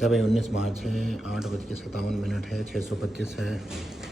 अच्छा भाई 19 मार्च है, 8:57 है, 625 है,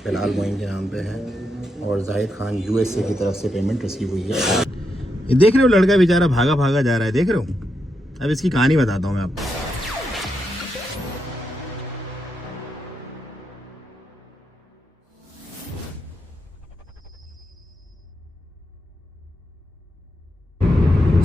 फ़िलहाल मोइन के नाम पे है और जाहिद खान यूएसए की तरफ से पेमेंट रिसीव हुई है। ये देख रहे हो लड़का बेचारा भागा भागा जा रहा है, देख रहे हो। अब इसकी कहानी बताता हूँ मैं आपको।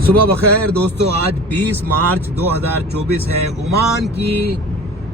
सुबह बखैर दोस्तों, आज 20 मार्च 2024 है। ओमान की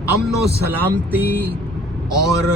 अमनो सलामती और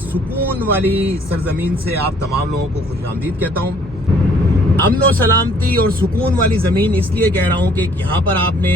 सुकून वाली सरजमीन से आप तमाम लोगों को खुशामदीद कहता हूँ। अमनो सलामती और सुकून वाली ज़मीन इसलिए कह रहा हूँ कि यहाँ पर आपने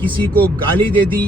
किसी को गाली दे दी,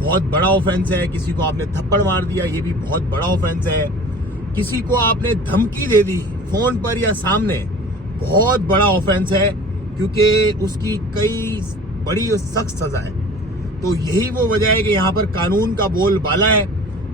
बहुत बड़ा ऑफेंस है। किसी को आपने थप्पड़ मार दिया, ये भी बहुत बड़ा ऑफेंस है। किसी को आपने धमकी दे दी फ़ोन पर या सामने, बहुत बड़ा ऑफेंस है, क्योंकि उसकी कई बड़ी और सख्त सजा है। तो यही वो वजह है कि यहाँ पर कानून का बोलबाला है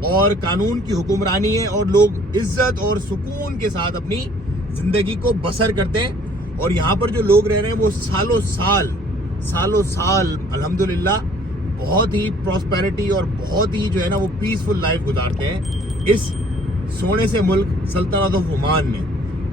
और कानून की हुक्मरानी है और लोग इज्जत और सुकून के साथ अपनी जिंदगी को बसर करते हैं। और यहाँ पर जो लोग रह रहे हैं वो सालों साल अल्हम्दुलिल्लाह बहुत ही प्रॉस्पेरिटी और बहुत ही जो है ना वो पीसफुल लाइफ गुजारते हैं इस सोने से मुल्क सल्तनत ऑफ ओमान में,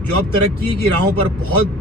जो अब तरक्की की राहों पर बहुत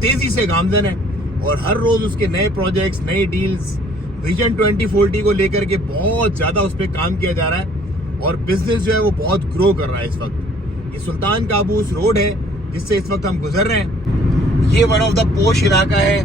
तेजी से गामजन है। और हर रोज उसके नए प्रोजेक्ट्स, नई डील्स, विजन 2040 को लेकर के बहुत ज्यादा उस पर काम किया जा रहा है और बिजनेस जो है वो बहुत ग्रो कर रहा है इस वक्त। ये सुल्तान काबूस रोड है जिससे इस वक्त हम गुजर रहे हैं। ये वन ऑफ द पोश इलाका है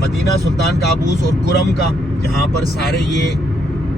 मदीना, सुल्तान काबूस और कुरम का, जहाँ पर सारे ये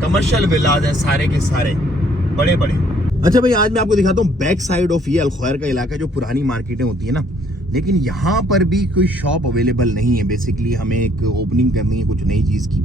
कमर्शियल विलाज हैं, सारे के सारे बड़े बड़े। अच्छा भाई, आज मैं आपको दिखाता हूँ बैक साइड ऑफ ये अलखैर का इलाका, जो पुरानी मार्केटें होती है ना, लेकिन यहाँ पर भी कोई शॉप अवेलेबल नहीं है। बेसिकली हमें एक ओपनिंग करनी है कुछ नई चीज़ की,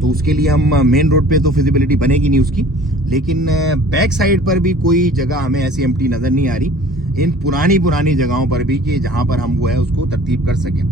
तो उसके लिए हम मेन रोड पे तो फिजिबिलिटी बनेगी नहीं उसकी, लेकिन बैक साइड पर भी कोई जगह हमें ऐसी एम्प्टी नज़र नहीं आ रही इन पुरानी जगहों पर भी, कि जहाँ पर हम वो है उसको तरतीब कर सकें।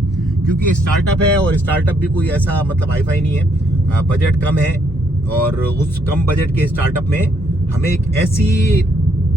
क्योंकि स्टार्टअप है और स्टार्टअप भी कोई ऐसा मतलब हाईफाई नहीं है, बजट कम है और उस कम बजट के स्टार्टअप में हमें एक ऐसी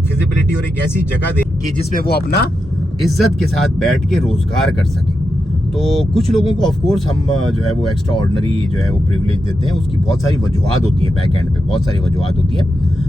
फिजिबिलिटी और एक ऐसी जगह दे कि जिसमें वो अपना इज्जत के साथ बैठ के रोजगार कर सके। तो कुछ लोगों को ऑफ कोर्स हम जो है वो एक्स्ट्रा ऑर्डिनरी जो है वो प्रिविलेज देते हैं। उसकी बहुत सारी वजूहात होती हैं, बैक एंड पे बहुत सारी वजूहात होती हैं,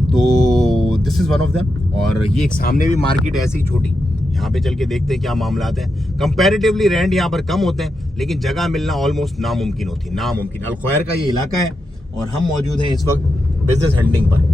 तो this is one of them. और ये एक सामने भी मार्केट ऐसी छोटी, यहाँ पे चल के देखते हैं क्या मामलात हैं। कंपैरेटिवली रेंट यहाँ पर कम होते हैं, लेकिन जगह मिलना ऑलमोस्ट नामुमकिन होती है, नामुमकिन। अलखैर का ये इलाका है और हम मौजूद हैं इस वक्त बिजनेस हंटिंग पर।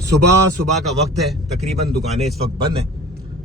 सुबह का वक्त है, तकरीबन दुकानें इस वक्त बंद हैं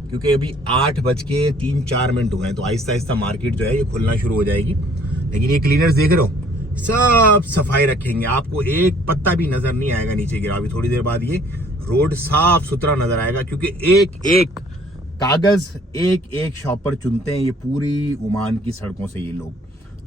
क्योंकि अभी 8:03-4 हुए हैं। तो आहिस्ता आहिस्ता मार्केट जो है ये खुलना शुरू हो जाएगी। लेकिन ये क्लीनर्स देख रहे हो, सब सफाई रखेंगे, आपको एक पत्ता भी नजर नहीं आएगा नीचे गिरा। अभी थोड़ी देर बाद ये रोड साफ सुथरा नजर आएगा, क्योंकि एक एक कागज एक शॉप पर चुनते हैं ये पूरी ओमान की सड़कों से ये लोग।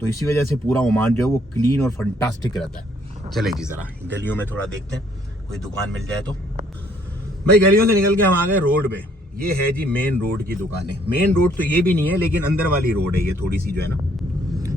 तो इसी वजह से पूरा ओमान जो है वो क्लीन और फंटास्टिक रहता है। चले जी जरा गलियों में थोड़ा देखते हैं, कोई दुकान मिल जाए तो। भाई गलियों से निकल के हम आ गए रोड पे। ये है जी मेन रोड की दुकानें। मेन रोड तो ये भी नहीं है, लेकिन अंदर वाली रोड है ये थोड़ी सी जो है ना,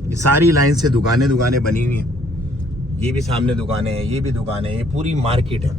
ये सारी लाइन से दुकानें बनी हुई हैं। ये भी सामने दुकानें हैं, ये भी दुकानें हैं, ये पूरी मार्केट है।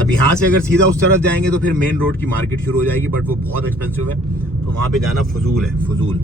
अब यहाँ से अगर सीधा उस तरफ जाएंगे तो फिर मेन रोड की मार्केट शुरू हो जाएगी, बट वो बहुत एक्सपेंसिव है, तो वहां पे जाना फजूल है, फजूल।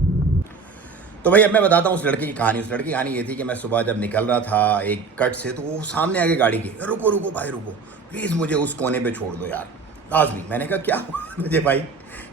तो भाई अब मैं बताता हूँ उस लड़के की कहानी। उस लड़के की कहानी ये थी कि मैं सुबह जब निकल रहा था एक कट से, तो वो सामने आके गाड़ी की, रुको भाई रुको, प्लीज़ मुझे उस कोने पे छोड़ दो यार, लाजमी। मैंने कहा क्या मुझे भाई,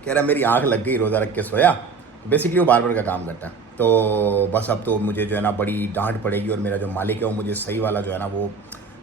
कह रहा मेरी आंख लग गई, रोज़ा रख के सोया। बेसिकली वो बार्बर का काम करता है, तो बस अब तो मुझे जो है ना बड़ी डांट पड़ेगी और मेरा जो मालिक है वो मुझे सही वाला जो है ना वो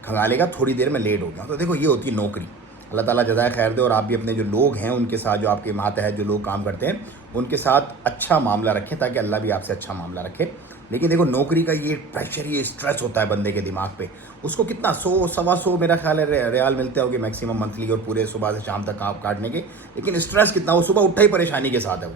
खंगालेगा, थोड़ी देर में लेट हो गया। तो देखो ये होती है नौकरी, अल्लाह ताला जज़ाए खैर दे। और आप भी अपने जो लोग हैं उनके साथ, जो आपके मातहत जो लोग काम करते हैं, उनके साथ अच्छा मामला रखें ताकि अल्लाह भी आपसे अच्छा मामला रखे। लेकिन देखो नौकरी का ये प्रेशर, ये स्ट्रेस होता है बंदे के दिमाग पे। उसको कितना 100-125 मेरा ख्याल है रियाल मिलते होंगे मैक्सिमम मंथली, और पूरे सुबह से शाम तक काम काटने के। लेकिन स्ट्रेस कितना, वो सुबह उठा ही परेशानी के साथ है वो।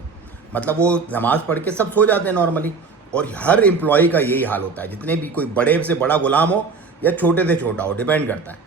मतलब वो नमाज पढ़ के सब सो जाते हैं नॉर्मली, और हर एम्प्लॉय का यही हाल होता है, जितने भी, कोई बड़े से बड़ा गुलाम हो या छोटे से छोटा हो, डिपेंड करता है।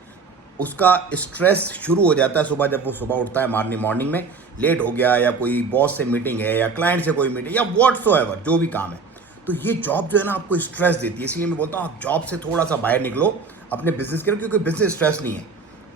उसका स्ट्रेस शुरू हो जाता है सुबह, जब वो सुबह उठता है मॉर्निंग में, लेट हो गया या कोई बॉस से मीटिंग है या क्लाइंट से कोई मीटिंग या व्हाटसोएवर जो भी काम है। तो ये जॉब जो है ना आपको स्ट्रेस देती है, इसलिए मैं बोलता हूँ आप जॉब से थोड़ा सा बाहर निकलो, अपने बिजनेस के लिए, क्योंकि बिजनेस स्ट्रेस नहीं है।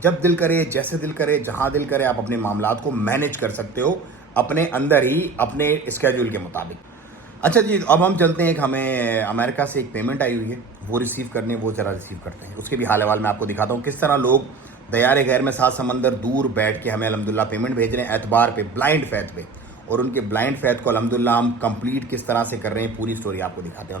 जब दिल करे, जैसे दिल करे, जहाँ दिल करे, आप अपने मामलात को मैनेज कर सकते हो अपने अंदर ही, अपने स्केड्यूल के मुताबिक। अच्छा जी, अब हम चलते हैं कि हमें अमेरिका से एक पेमेंट आई हुई है, वो रिसीव करनी है, वो ज़रा रिसीव करते हैं। उसके भी हाल अहवाल मैं आपको दिखाता हूँ किस तरह लोग दयारे गैर में सात समंदर दूर बैठ के हमें अल्हम्दुलिल्लाह पेमेंट भेज रहे हैं एतबार पे, ब्लाइंड फैथ पे, और उनके ब्लाइंड फैथ को अल्हम्दुलिल्लाह हम कंप्लीट किस तरह से कर रहे हैं, पूरी स्टोरी आपको दिखाते हैं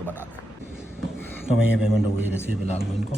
और बताते हैं। तो मैं ये पेमेंट हो गई रिसीव फिलहाल को इनको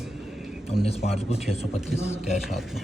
19 मार्च को 625 कैश हाथ में।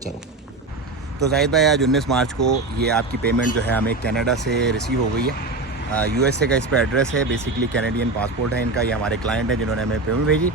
चलो, तो जाहिद भाई आज 19 मार्च को ये आपकी पेमेंट जो है हमें कनाडा से रिसीव हो गई है। यूएसए का इस पर एड्रेस है, बेसिकली कैनेडियन पासपोर्ट है इनका। ये हमारे क्लाइंट हैं जिन्होंने हमें पेमेंट भेजी,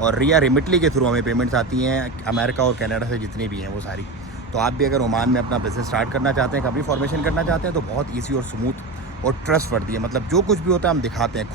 और रिया रिमिटली के थ्रू हमें पेमेंट्स आती हैं अमेरिका और कनाडा से जितनी भी हैं वो सारी। तो आप भी अगर ओमान में अपना बिज़नेस स्टार्ट करना चाहते हैं, कभी फॉर्मेशन करना चाहते हैं, तो बहुत ईजी और स्मूथ और ट्रस्ट वर्दी है। मतलब जो कुछ भी होता है हम दिखाते हैं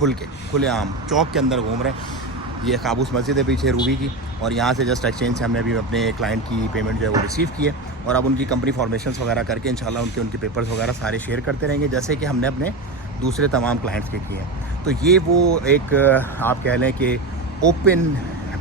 खुलेआम चौक के अंदर घूम रहे हैं। ये काबूस मस्जिद है पीछे रूबी की, और यहाँ से जस्ट एक्सचेंज से हमने अभी अपने क्लाइंट की पेमेंट जो है वो रिसीव की है, और अब उनकी कंपनी फॉर्मेशंस वगैरह करके इंशाल्लाह उनके पेपर्स वगैरह सारे शेयर करते रहेंगे, जैसे कि हमने अपने दूसरे तमाम क्लाइंट्स के किए हैं। तो ये वो एक आप कह लें कि ओपन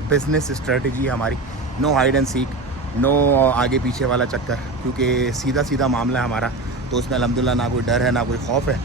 बिजनेस स्ट्रेटजी हमारी, no hide and seek, no आगे पीछे वाला चक्कर, क्योंकि सीधा मामला है हमारा। तो उसमें अल्हम्दुलिल्लाह ना कोई डर है ना कोई खौफ है।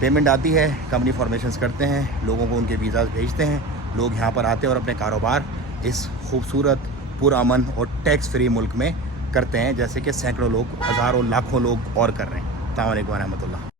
पेमेंट आती है, कंपनी फॉर्मेशंस करते हैं, लोगों को उनके वीज़ाज भेजते हैं, लोग यहाँ पर आते हैं और अपने कारोबार इस खूबसूरत पुरअमन और टैक्स फ्री मुल्क में करते हैं, जैसे कि सैकड़ों लोग, हज़ारों लाखों लोग और कर रहे हैं। अस्सलाम वालेकुम व रहमतुल्लाह।